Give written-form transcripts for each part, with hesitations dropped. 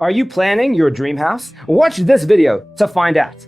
Are you planning your dream house? Watch this video to find out.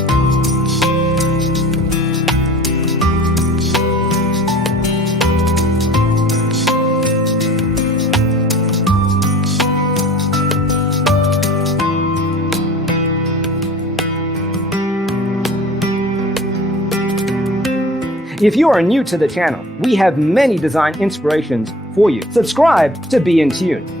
If you are new to the channel, we have many design inspirations for you. Subscribe to be in tune.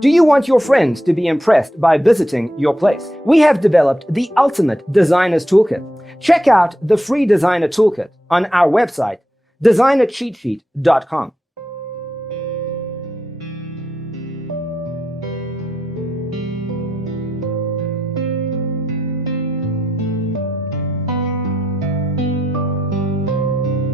Do you want your friends to be impressed by visiting your place? We have developed the ultimate designer's toolkit. Check out the free designer toolkit on our website, designercheatsheet.com.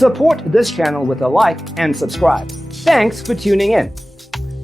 Support this channel with a like and subscribe. Thanks for tuning in.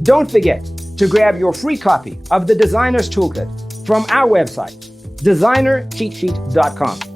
Don't forget to grab your free copy of the Designer's Toolkit from our website, designercheatsheet.com.